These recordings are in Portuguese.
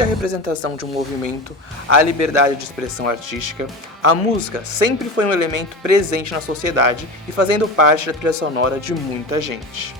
Desde a representação de um movimento à liberdade de expressão artística, a música sempre foi um elemento presente na sociedade e fazendo parte da trilha sonora de muita gente.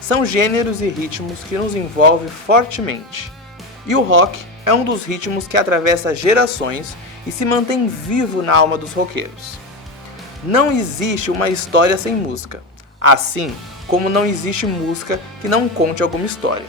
São gêneros e ritmos que nos envolvem fortemente, e o rock é um dos ritmos que atravessa gerações e se mantém vivo na alma dos roqueiros. Não existe uma história sem música, assim como não existe música que não conte alguma história.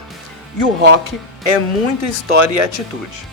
E o rock é muita história e atitude.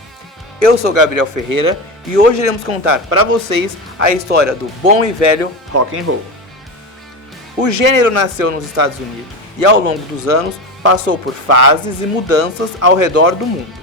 Eu sou Gabriel Ferreira e hoje iremos contar para vocês a história do bom e velho rock and roll. O gênero nasceu nos Estados Unidos e ao longo dos anos passou por fases e mudanças ao redor do mundo,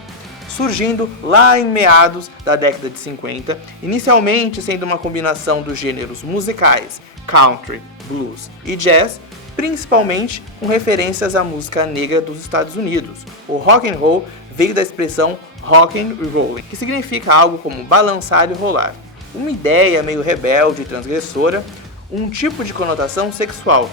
surgindo lá em meados da década de 50, inicialmente sendo uma combinação dos gêneros musicais country, blues e jazz, principalmente com referências à música negra dos Estados Unidos. O rock and roll veio da expressão rockin' e rollin', que significa algo como balançar e rolar, uma ideia meio rebelde e transgressora, um tipo de conotação sexual,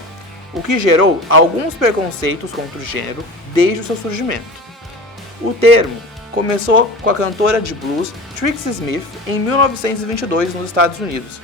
o que gerou alguns preconceitos contra o gênero desde o seu surgimento. O termo começou com a cantora de blues Trixie Smith em 1922 nos Estados Unidos.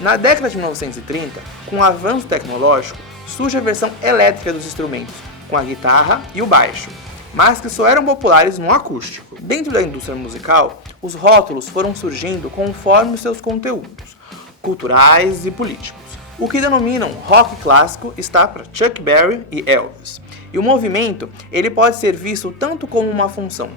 Na década de 1930, com o avanço tecnológico, surge a versão elétrica dos instrumentos, com a guitarra e o baixo, mas que só eram populares no acústico. Dentro da indústria musical, os rótulos foram surgindo conforme seus conteúdos, culturais e políticos. O que denominam rock clássico está para Chuck Berry e Elvis. E o movimento ele pode ser visto tanto como uma função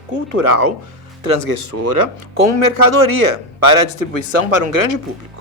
cultural, transgressora, como mercadoria para a distribuição para um grande público.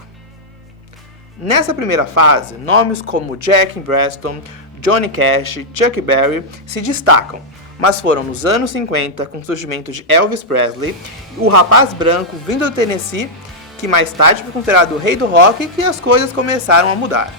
Nessa primeira fase, nomes como Jack Braston, Johnny Cash e Chuck Berry se destacam, mas foram nos anos 50, com o surgimento de Elvis Presley, o rapaz branco vindo do Tennessee, que mais tarde foi considerado o rei do rock, que as coisas começaram a mudar.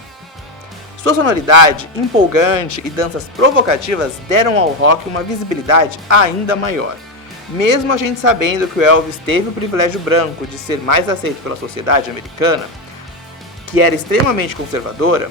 Sua sonoridade empolgante e danças provocativas deram ao rock uma visibilidade ainda maior. Mesmo a gente sabendo que o Elvis teve o privilégio branco de ser mais aceito pela sociedade americana, que era extremamente conservadora,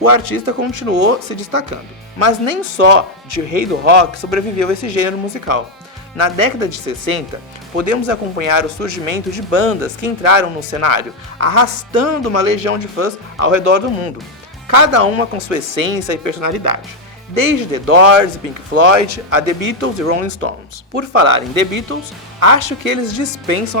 o artista continuou se destacando. Mas nem só de rei do rock sobreviveu esse gênero musical. Na década de 60, podemos acompanhar o surgimento de bandas que entraram no cenário, arrastando uma legião de fãs ao redor do mundo, cada uma com sua essência e personalidade. Desde The Doors e Pink Floyd a The Beatles e Rolling Stones. Por falar em The Beatles, acho que eles dispensam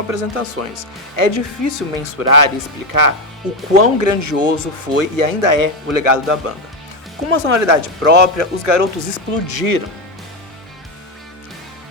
apresentações. É difícil mensurar e explicar o quão grandioso foi e ainda é o legado da banda. Com uma sonoridade própria, os garotos explodiram.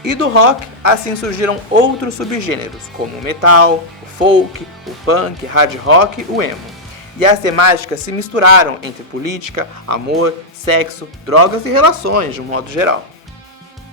E do rock, assim surgiram outros subgêneros, como o metal, o folk, o punk, hard rock e o emo. E as temáticas se misturaram entre política, amor, sexo, drogas e relações de um modo geral.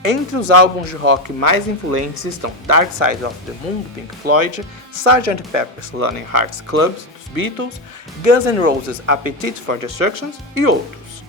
Entre os álbuns de rock mais influentes estão Dark Side of the Moon, do Pink Floyd, Sgt. Pepper's Lonely Hearts Club Band, dos Beatles, Guns N' Roses' Appetite for Destruction e outros.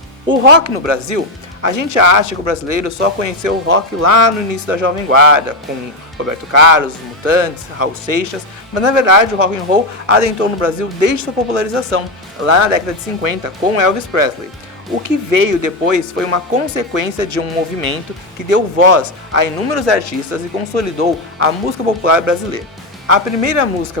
O rock no Brasil, a gente acha que o brasileiro só conheceu o rock lá no início da Jovem Guarda, com Roberto Carlos, os Mutantes, Raul Seixas, mas na verdade o rock and roll adentrou no Brasil desde sua popularização, lá na década de 50, com Elvis Presley. O que veio depois foi uma consequência de um movimento que deu voz a inúmeros artistas e consolidou a música popular brasileira. A primeira música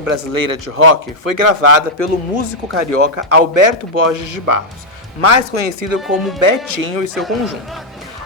brasileira de rock foi gravada pelo músico carioca Alberto Borges de Barros, mais conhecido como Betinho e seu conjunto.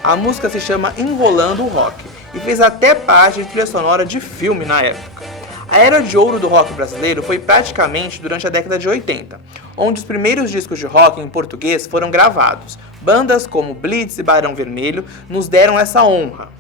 A música se chama Enrolando o Rock e fez até parte de trilha sonora de filme na época. A era de ouro do rock brasileiro foi praticamente durante a década de 80, onde os primeiros discos de rock em português foram gravados. Bandas como Blitz e Barão Vermelho nos deram essa honra.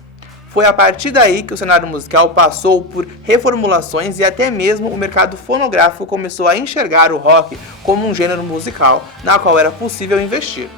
Foi a partir daí que o cenário musical passou por reformulações e até mesmo o mercado fonográfico começou a enxergar o rock como um gênero musical na qual era possível investir.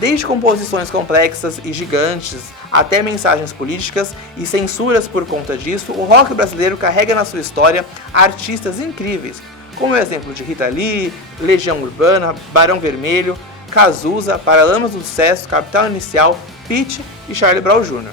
Desde composições complexas e gigantes até mensagens políticas e censuras por conta disso, o rock brasileiro carrega na sua história artistas incríveis, como o exemplo de Rita Lee, Legião Urbana, Barão Vermelho, Cazuza, Paralamas do Sucesso, Capital Inicial, Pitty e Charlie Brown Jr.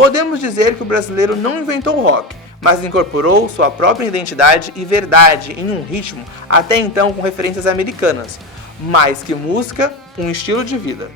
Podemos dizer que o brasileiro não inventou o rock, mas incorporou sua própria identidade e verdade em um ritmo até então com referências americanas, mais que música, um estilo de vida.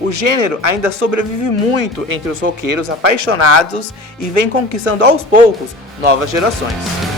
o gênero ainda sobrevive muito entre os roqueiros apaixonados e vem conquistando aos poucos novas gerações.